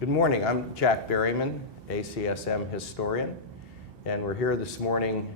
Good morning. I'm Jack Berryman, ACSM historian, and we're here this morning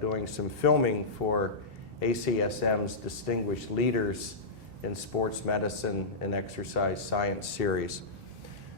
doing some filming for ACSM's Distinguished Leaders in Sports Medicine and Exercise Science series.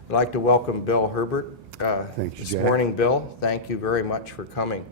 I'd like to welcome Bill Herbert Thank you, this Jack. morning. Bill, thank you very much for coming.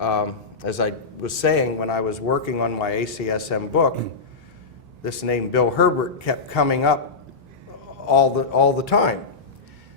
As I was saying, when I was working on my ACSM book, this name Bill Herbert kept coming up all the time.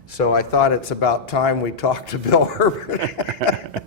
So I thought it's about time we talked to Bill Herbert.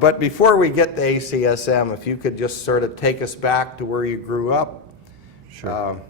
But before we get to ACSM, if you could just sort of take us back to where you grew up, Sure.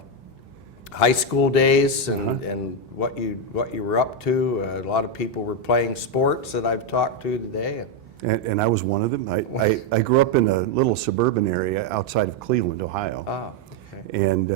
high school days, and what you were up to. A lot of people were playing sports that I've talked to today. And I was one of them. I grew up in a little suburban area outside of Cleveland, Ohio. Okay. And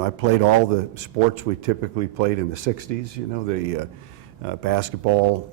I played all the sports we typically played in the 60s, the basketball,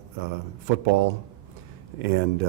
football, and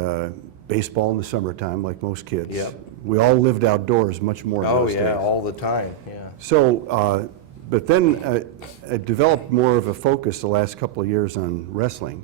baseball in the summertime, like most kids. Yep. We all lived outdoors much more in those days. All the time, yeah. So, but then I developed more of a focus the last couple of years on wrestling,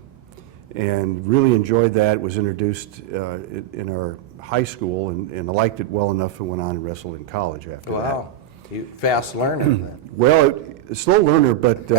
and really enjoyed that. It was introduced in our high school, and I liked it well enough and went on and wrestled in college after that. Wow, you fast learner then. Well, slow learner, but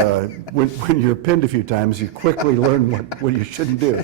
when you're pinned a few times, you quickly learn what you shouldn't do.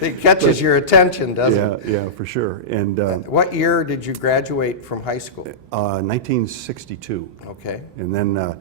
It catches your attention, doesn't it? Yeah, for sure. And What year did you graduate from high school? 1962. Okay. And then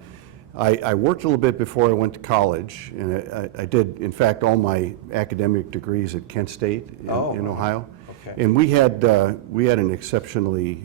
I worked a little bit before I went to college, and I did, in fact, all my academic degrees at Kent State in Ohio. Okay. And we had an exceptionally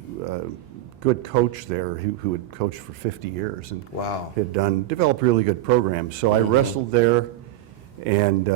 good coach there who had coached for 50 years and Wow. had developed really good programs. So I wrestled there, and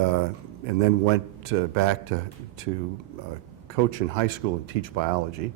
then went back to coach in high school and teach biology.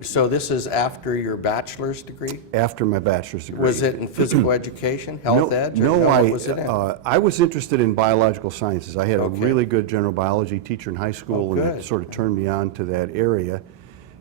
So this is after your bachelor's degree? After my bachelor's degree. Was it in physical education, health ed? or No, what was it in? I was interested in biological sciences. I had a Okay. really good general biology teacher in high school, and good. it sort of turned me on to that area.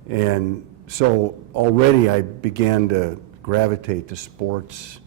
And so already I began to gravitate to sports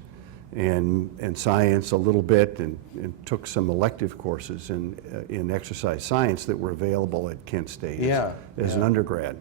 and science a little bit, and took some elective courses in exercise science that were available at Kent State as an undergrad.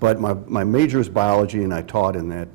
But my major is biology, and I taught in that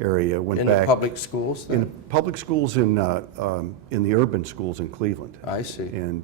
area. Went In back the public schools then? in public schools in the urban schools in Cleveland. I see. And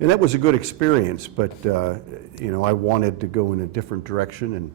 that was a good experience, but I wanted to go in a different direction, and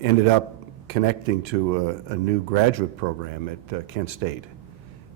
ended up connecting to a new graduate program at Kent State.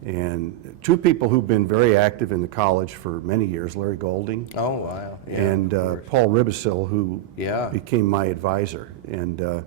And two people who've been very active in the college for many years, Larry Golding Oh, wow. Yeah, and of course. Paul Ribisil, who Yeah. became my advisor. And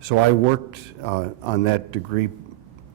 so I worked on that degree,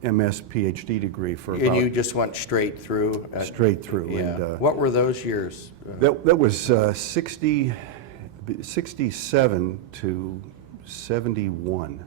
MS, Ph.D. degree for And about you just went straight through? straight through. Yeah. And What were those years? that was 67 to 71.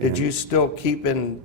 Did you still keep in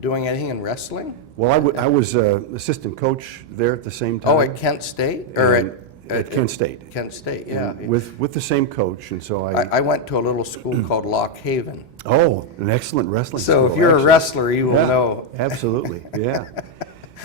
doing anything in wrestling? Well, I was assistant coach there at the same time. Oh, at Kent State? Or And at Kent State. Kent State, yeah. With the same coach, and so I went to a little school called Lock Haven. Oh, an excellent wrestling So school, if you're actually. a wrestler, you will Yeah, know. Absolutely, yeah.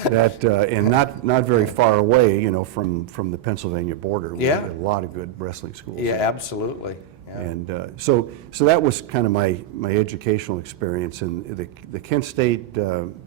That and not very far away, from the Pennsylvania border. We Yeah. had a lot of good wrestling schools. Yeah, absolutely. Yeah. And so that was kind of my educational experience. And the Kent State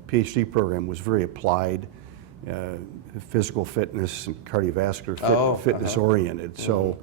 PhD program was very applied, physical fitness and cardiovascular fitness oriented. So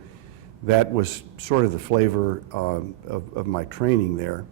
that was sort of the flavor of my training there.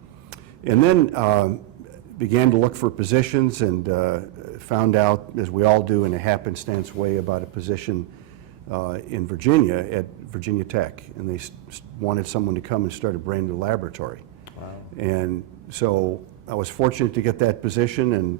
And then began to look for positions, and found out, as we all do in a happenstance way, about a position in Virginia at Virginia Tech, and they wanted someone to come and start a brand new laboratory. Wow. And so I was fortunate to get that position, and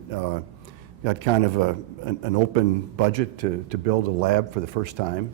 got kind of an open budget to build a lab for the first time.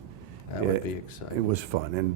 That would be exciting. It was fun, and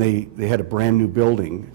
they had a brand new building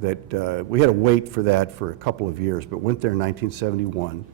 that we had to wait for that for a couple of years, but went there in 1971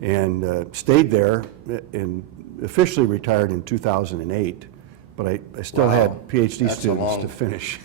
and stayed there, and officially retired in 2008. But I still had PhD That's students to finish.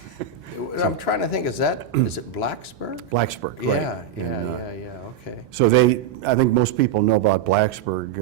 I'm trying to think, is it Blacksburg? Blacksburg, right. Yeah, Okay. So I think most people know about Blacksburg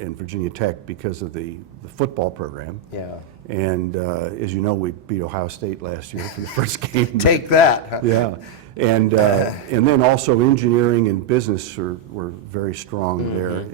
and Virginia Tech because of the football program. Yeah. And as you know, we beat Ohio State last year for the first game. Take that. Huh? Yeah. And then also engineering and business were very strong there.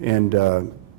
And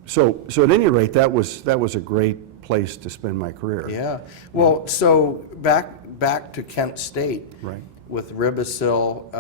so at any rate, that was a great place to spend my career. Yeah. Well, so back to Kent State. Right. With Ribisil,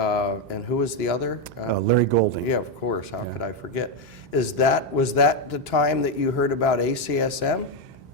and who was the other? Larry Golding. Yeah, of course. How could I forget? Was that the time that you heard about ACSM?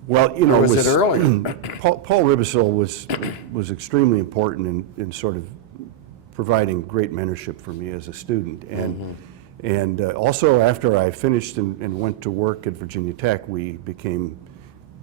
Well, you know, Or was it earlier? Paul Ribisil was extremely important in sort of providing great mentorship for me as a student. And also after I finished and went to work at Virginia Tech, we became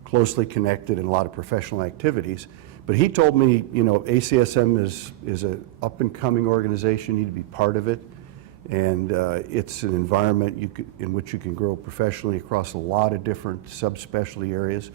closely connected in a lot of professional activities. But he told me, you know, ACSM is an up-and-coming organization. You need to be part of it. And it's an environment in which you can grow professionally across a lot of different subspecialty areas.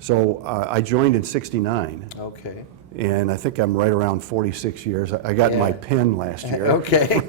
So I joined in '69. Okay. And I think I'm right around 46 years. I got my pen last year. Okay.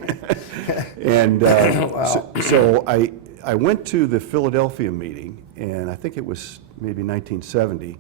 And Wow. so I went to the Philadelphia meeting, and I think it was maybe 1970.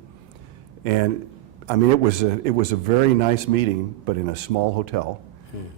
And I mean, it was a very nice meeting, but in a small hotel.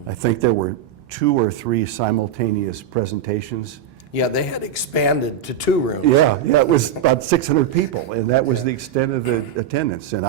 I think there were 2 or 3 simultaneous presentations. Yeah, they had expanded to 2 rooms. Yeah, it was about 600 people, and that was the extent of the attendance. And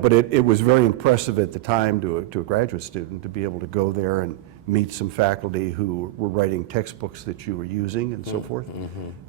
but it was very impressive at the time to a graduate student to be able to go there and meet some faculty who were writing textbooks that you were using and so forth,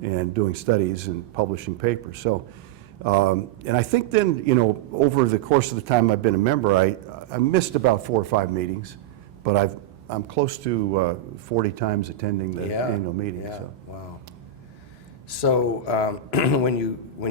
and doing studies and publishing papers. So, and I think then, over the course of the time I've been a member, I missed about 4 or 5 meetings, but I'm close to 40 times attending the annual meeting. Yeah. So. Wow. So when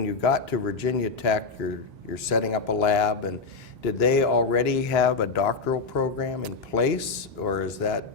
you got to Virginia Tech, you're setting up a lab, and did they already have a doctoral program in place, or is that?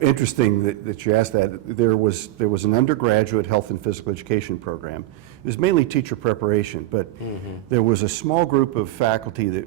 Interesting that you asked that. There was an undergraduate health and physical education program. It was mainly teacher preparation, but there was a small group of faculty that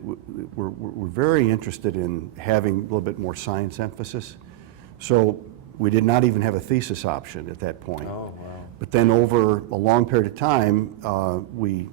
were very interested in having a little bit more science emphasis. So we did not even have a thesis option at that point. Oh, wow. But then over a long period of time, we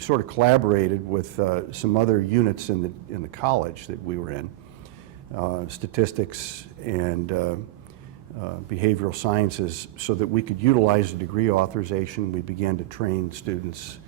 sort of collaborated with some other units in the college that we were in, statistics and behavioral sciences, so that we could utilize the degree authorization. We began to train students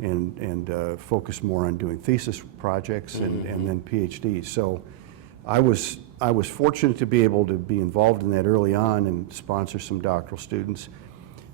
and focus more on doing thesis projects and then PhDs. So I was fortunate to be able to be involved in that early on and sponsor some doctoral students.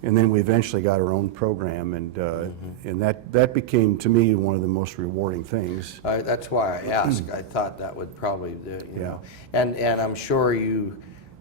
And then we eventually got our own program, and that became, to me, one of the most rewarding things. That's why I asked. I thought that would probably, know. And I'm sure you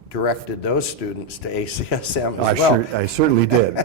directed those students to ACSM as well. I certainly did,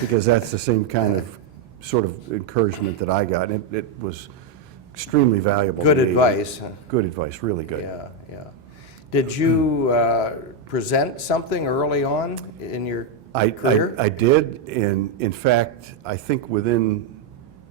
because that's the same kind of sort of encouragement that I got. And it was extremely valuable. Good to me. advice. Good advice, really good. Yeah. Did you present something early on in your career? I did, and in fact, I think within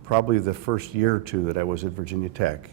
probably the first year or 2 that I was at Virginia Tech,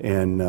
and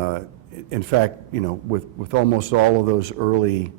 in fact, with almost all of those early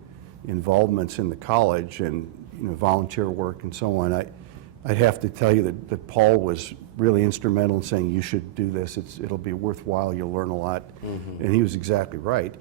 involvements in the college and volunteer work and so on, I'd have to tell you that Paul was really instrumental in saying, you should do this, it'll be worthwhile, you'll learn a lot, and he was exactly right.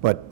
But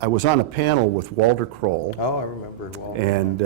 I was on a panel with Walter Kroll. Oh, I remember Walter. And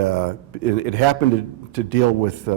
it happened to deal with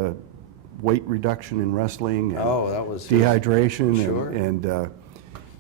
weight reduction in wrestling and that was dehydration. Sure.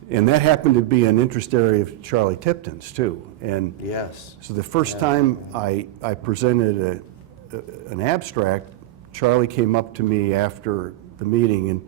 And that happened to be an interest area of Charlie Tipton's, too. And yes. so the first time I presented an abstract, Charlie came up to me after the meeting and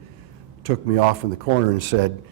took me off in the corner and said,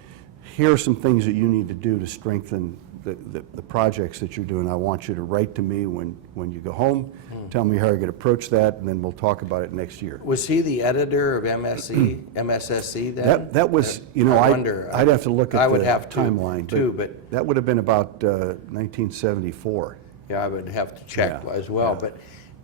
here are some things that you need to do to strengthen the projects that you're doing. I want you to write to me when you go home, tell me how you're going to approach that, and then we'll talk about it next year. Was he the editor of MSSE then? That was, I'd have to look at the timeline. Too, but that would have been about 1974. Yeah, I would have to check as well. Yeah.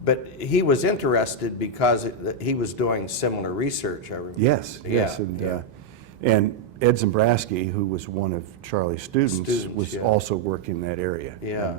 But he was interested because he was doing similar research, I remember. Yes, Yeah. And Ed Zembrowski, who was one of Charlie's students was yeah. also working in that area. Yeah.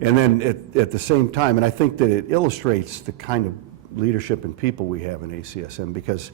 And then at the same time, and I think that it illustrates the kind of leadership and people we have in ACSM, because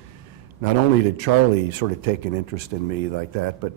not only did Charlie sort of take an interest in me like that, but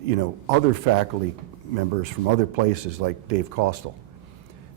you know, other faculty members from other places like Dave Costal,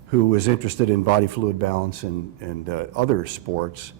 who was interested in body fluid balance and other sports,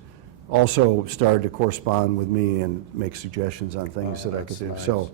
also started to correspond with me and make suggestions on things that I could do. Nice. So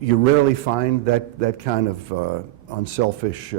you rarely find that kind of unselfish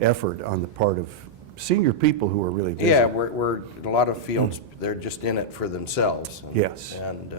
effort on the part of senior people who are really busy. Yeah, we're in a lot of fields, they're just in it for themselves. Yes. And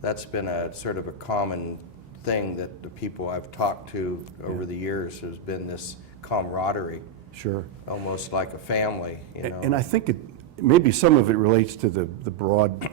that's been a sort of a common thing that the people I've talked to over the years has been this camaraderie. Sure. Almost like a family, you know. And I think maybe some of it relates to the broad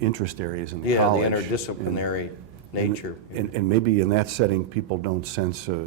interest areas in the college. Yeah, the interdisciplinary nature. And maybe in that setting, people don't sense a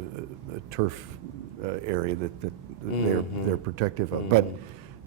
turf area that they're protective of. But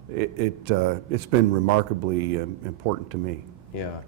it's been remarkably important to me. Yeah.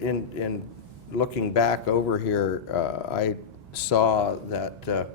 In looking back over here, I saw that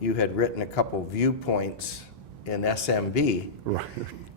you had written a couple viewpoints in SMB. Right.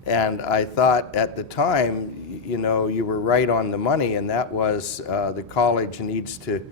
And I thought at the time, you know, you were right on the money, and that was the college needs to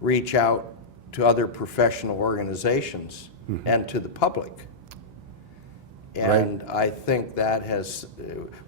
reach out to other professional organizations and to the public. And I think that has,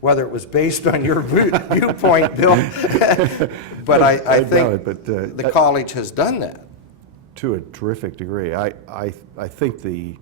whether it was based on your viewpoint, Bill, but I think the college has done that. To a terrific degree. I think the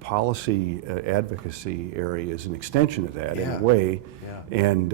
policy advocacy area is an extension of that in a way. Yeah. And,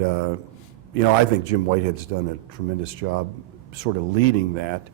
you know, I think Jim Whitehead's done a tremendous job sort of leading that.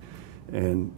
And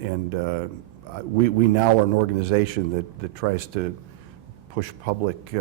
we now are an organization that tries to push public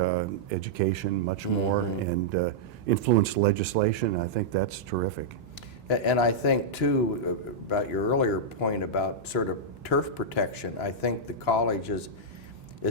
education much more and influence legislation. I think that's terrific. And I think, too, about your earlier point about sort of turf protection, I think the college is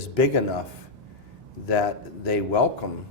big enough that they welcome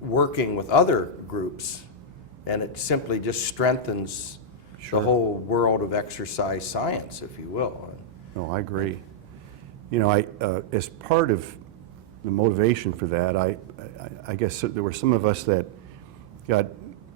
working with other groups, and it simply just strengthens the whole world of exercise science, if you will. No, I agree. You know, as part of the motivation for that, I guess there were some of us that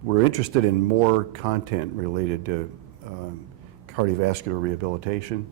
were interested in more content related to cardiovascular rehabilitation.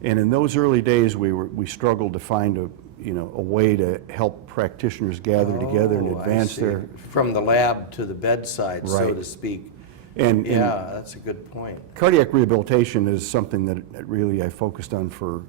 And in those early days, we struggled to find a way to help practitioners gather together and advance their... From the lab to the bedside, so to speak. And that's a good point. Cardiac rehabilitation is something that really I focused on for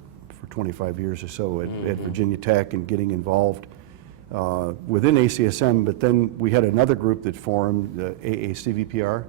25 years or so at Virginia Tech and getting involved within ACSM, but then we had another group that formed, AACVPR.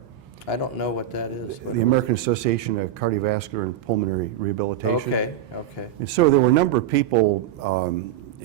I don't know what that is. The American Association of Cardiovascular and Pulmonary Rehabilitation. Okay. And so there were a number of people,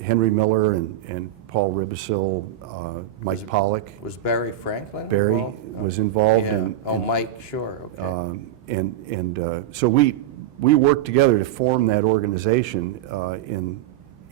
Henry Miller and Paul Ribisil, Mike Pollock. Was Barry Franklin Barry involved? was involved. Yeah. Mike, sure. Okay. So we worked together to form that organization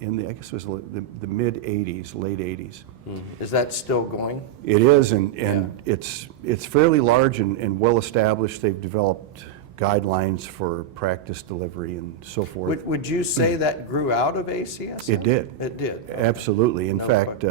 in the, I guess it was the mid-'80s, late '80s. Is that still going? It is, and it's fairly large and well established. They've developed guidelines for practice delivery and so forth. Would you say that grew out of ACSM? It did. It did. Absolutely. In fact,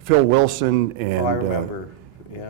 Phil Wilson and I remember.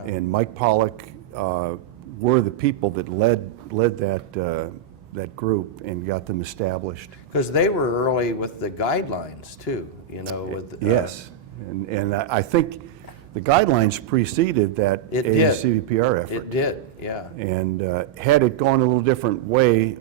And Mike Pollock were the people that led that group and got them established. Because they were early with the guidelines too, you know. With yes, and I think the guidelines preceded that ACVPR effort. It did, yeah. And had it gone a little different way,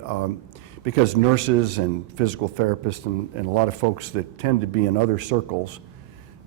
because nurses and physical therapists and a lot of folks that tend to be in other circles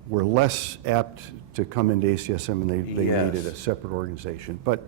were less apt to come into ACSM, and they needed a separate organization. But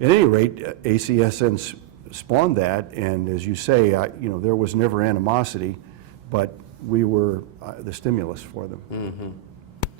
at any rate, ACSM spawned that, and as you say, there was never animosity, but we were the stimulus for them.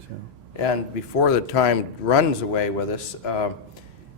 So. And before the time runs away with us,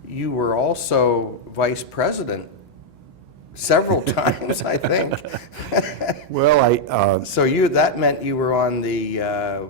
you were also vice president several times, I think. Well, so that meant you were on the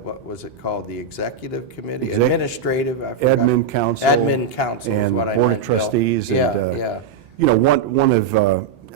what was it called? The executive committee, administrative. I forgot. Admin council. Admin council and is what I board meant. of trustees. Yeah. You know, one of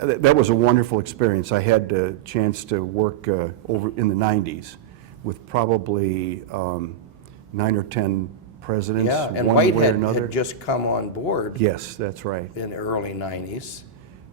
that was a wonderful experience. I had a chance to work over in the 90s with probably 9 or 10 presidents, Yeah, and one way or Whitehead another. had just come on board Yes, that's right. in the early 90s.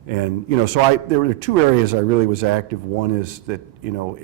And, you know, so there were two areas I really was active. One is that, you know,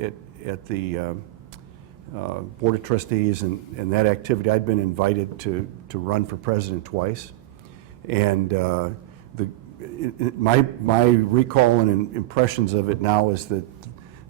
at the Board of Trustees and that activity, I'd been invited to run for president twice. And my recall and impressions of it now is that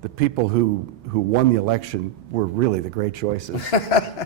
the people who won the election were really the great choices.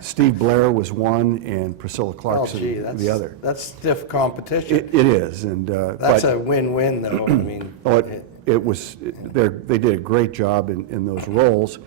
Steve Blair was one, and Priscilla Clarkson the other. That's stiff competition. It is, and That's a win-win, though. I mean, they did a great job in those roles,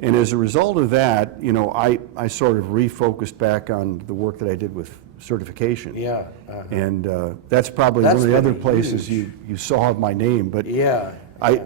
and as a result of that, you know, I sort of refocused back on the work that I did with certification. yeah. And that's probably That's one of the other been places huge. you saw my name, but Yeah. I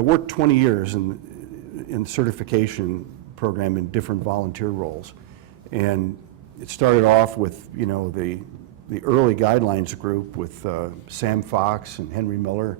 worked 20 years in certification program in different volunteer roles. And it started off with, you know, the early guidelines group with Sam Fox and Henry Miller.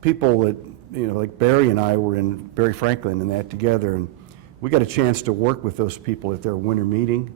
People that, you know, like Barry and I were in, Barry Franklin and that together, and we got a chance to work with those people at their winter meeting,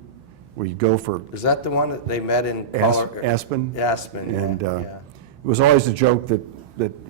where you go for Is that the one that they met in Aspen. Aspen, yeah, And yeah. it was always a joke that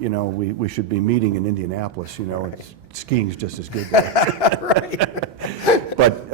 you know, we should be meeting in Indianapolis, you know, Right. skiing's just as good there. Right. But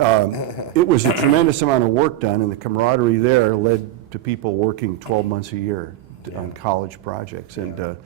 it was a tremendous amount of work done, and the camaraderie there led to people working 12 months a year on college projects. And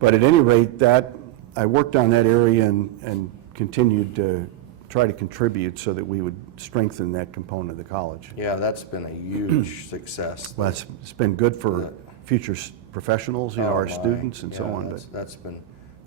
but at any rate, I worked on that area and continued to try to contribute so that we would strengthen that component of the college. Yeah, that's been a huge success. Well, it's been good for future professionals, you know, Oh, our my. students and so Yeah, on. But that's been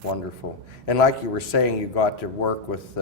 wonderful. And like you were saying, you got to work with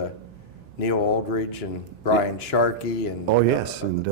Neil Aldridge and Brian Sharkey and Oh, yes, and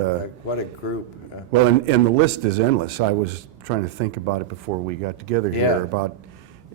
what a group. well, and the list is endless. I was trying to think about it before we got together here Yeah.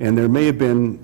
and there may have been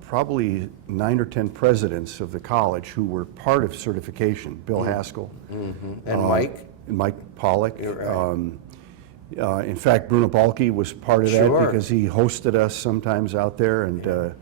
probably 9 or 10 presidents of the college who were part of certification. Bill Haskell. And Mike? And Mike Pollock. You're right. In fact, Bruno Balke was part of that Sure. because he hosted us sometimes out there, and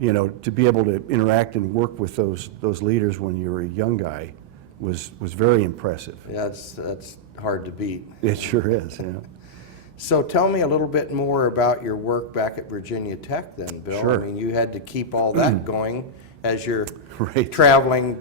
you know, to be able to interact and work with those leaders when you were a young guy was very impressive. Yeah, that's hard to beat. It sure is. Yeah. So tell me a little bit more about your work back at Virginia Tech then, Bill. Sure. I mean, you had to keep all that going as you're Right. traveling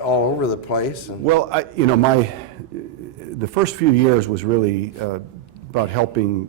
all over the place. And Well, you know, the first few years was really about helping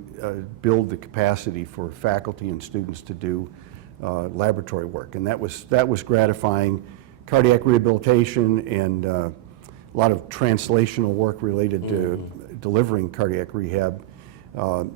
build the capacity for faculty and students to do laboratory work, and that was gratifying. Cardiac rehabilitation and a lot of translational work related to delivering cardiac rehab.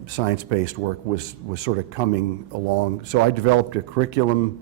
Science-based work was sort of coming along. So I developed a curriculum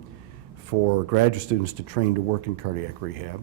for graduate students to train to work in cardiac rehab,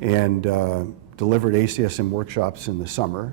and delivered ACSM workshops in the summer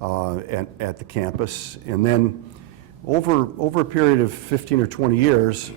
at the campus. And then over a period of 15 or 20 years,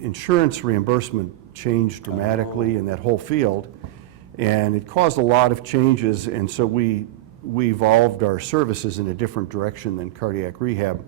insurance reimbursement changed dramatically in that whole field, and it caused a lot of changes, and so we evolved our services in a different direction than cardiac rehab,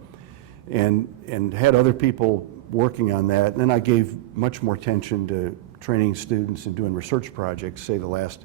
and had other people working on that. And then I gave much more attention to training students and doing research projects, say the last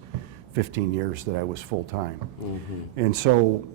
15 years that I was full-time. And so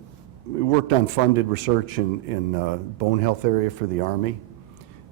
we worked on funded research in bone health area for the Army,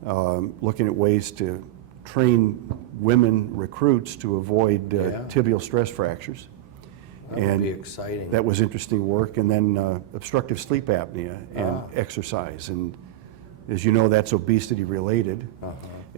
looking at ways to train women recruits to avoid tibial stress fractures. that would be exciting. That was interesting work. And then obstructive sleep apnea and exercise. And as you know, that's obesity related.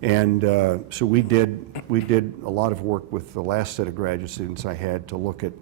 And so we did a lot of work with the last set of graduate students I had to look at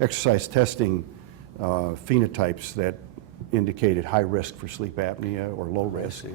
exercise testing phenotypes that indicated high risk for sleep apnea or low risk.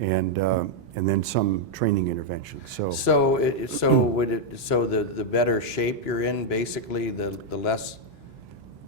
And then some training interventions. So the better shape you're in, basically, the less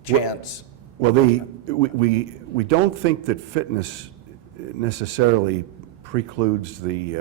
chance. Well, we don't think that fitness necessarily precludes the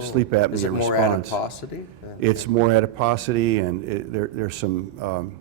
sleep apnea response. Is it more adiposity? It's more adiposity, and there's some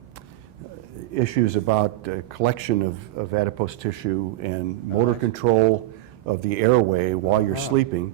issues about collection of adipose tissue and motor control of the airway while you're sleeping.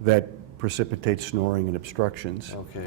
that precipitate snoring and obstructions. Okay.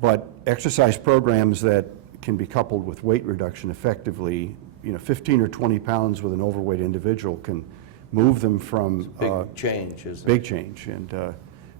But exercise programs that can be coupled with weight reduction effectively, 15 or 20 pounds with an overweight individual can move them from Big change, isn't it? big change. And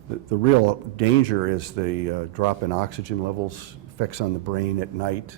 the real danger is the drop in oxygen levels, effects on the brain at night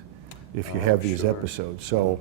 if you have these sure. episodes. So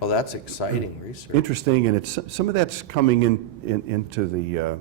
Well, that's exciting research. interesting, and some of that's coming into the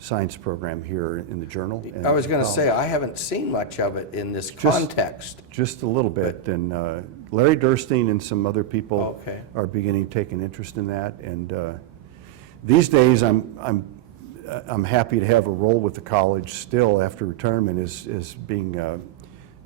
science program here in the journal. And I was going to college. say, I haven't seen much of it in this context. Just a little bit, and Larry Durstein and some other people Okay. are beginning to take an interest in that. And these days, I'm happy to have a role with the college still after retirement as being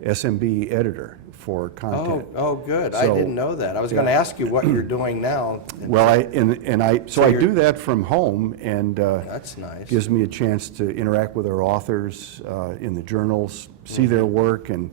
SMB editor for content. Oh, good. I So, didn't know that. I was going to ask you what you're doing now. Well, I So do that from home, and That's nice. gives me a chance to interact with our authors in the journals, see their work, and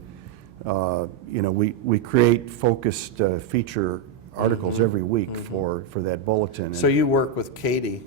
we create focused feature articles every week for that bulletin. So you work with Katie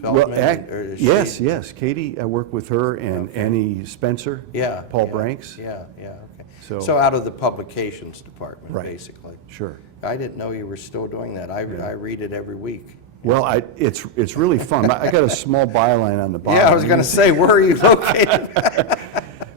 Well, Feldman? Or is she- yes. Katie, I work with her, and Annie Spencer, Yeah. Paul yeah, Branks. Yeah, okay. So- So out of the publications department, Right. basically. Sure. I didn't know you were still doing that. I read it every week. Well, it's really fun. I got a small byline on the bottom. Yeah, I was going to say, where are you located?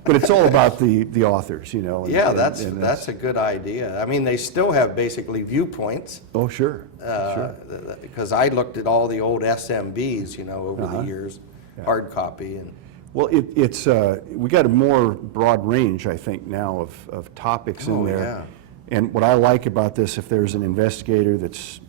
But it's all about the authors, and- Yeah, and that's a good idea. I mean, they still have basically viewpoints. Oh, sure. Sure. Because I looked at all the old SMBs, over the years, hard copy, and Well, it's we got a more broad range, I think, now of topics in Oh, there. yeah. And what I like about this, if there's an investigator that's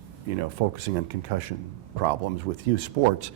focusing on concussion problems with youth sports,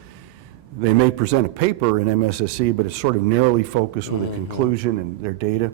they may present a paper in MSSC, but it's sort of narrowly focused with a conclusion and their data.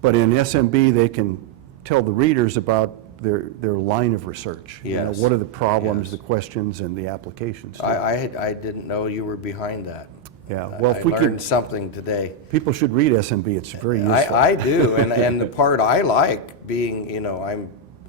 But in SMB, they can tell the readers about their line of research. Yes. What are the problems, Yes. the questions, and the applications. I didn't know you were behind that. Yeah, well, if we I learned could, something today. people should read SMB. It's very useful. I do, and the part I like being, a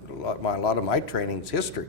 lot of my training's history,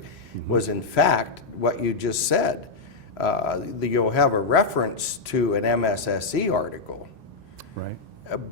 was in fact what you just said. You'll have a reference to an MSSE article, Right.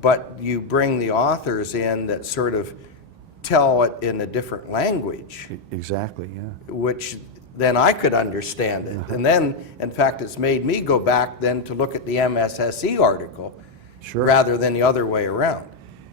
but you bring the authors in that sort of tell it in a different language, Exactly, yeah. which then I could understand it. And then, in fact, it's made me go back then to look at the MSSE article Sure. rather than the other way around.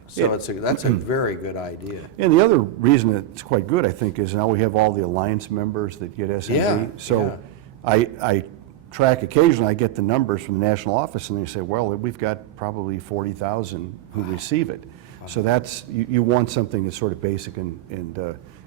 So Yeah. that's a very good idea. And the other reason it's quite good, I think, is now we have all the alliance members that get SMB. Yeah, So yeah. I track occasionally, I get the numbers from the national office, and they say, well, we've got probably 40,000 who receive it. So that's, you want something that's sort of basic and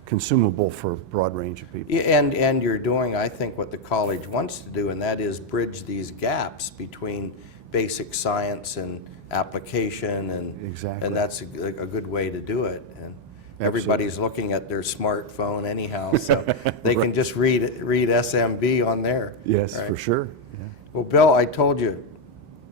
consumable for a broad range of people. Yeah, and you're doing, I think, what the college wants to do, and that is bridge these gaps between basic science and application, Exactly. and that's a good way to do it. And everybody's looking at their smartphone anyhow, so they can just read SMB on there. Yes, right? for sure. Yeah. Well, Bill, I told you,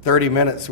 30 minutes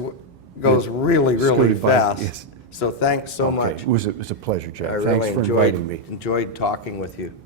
goes really, really Scooted by, fast. yes. So thanks so Okay. much. It was a pleasure, Jack. I Thanks really for inviting me. enjoyed talking with you.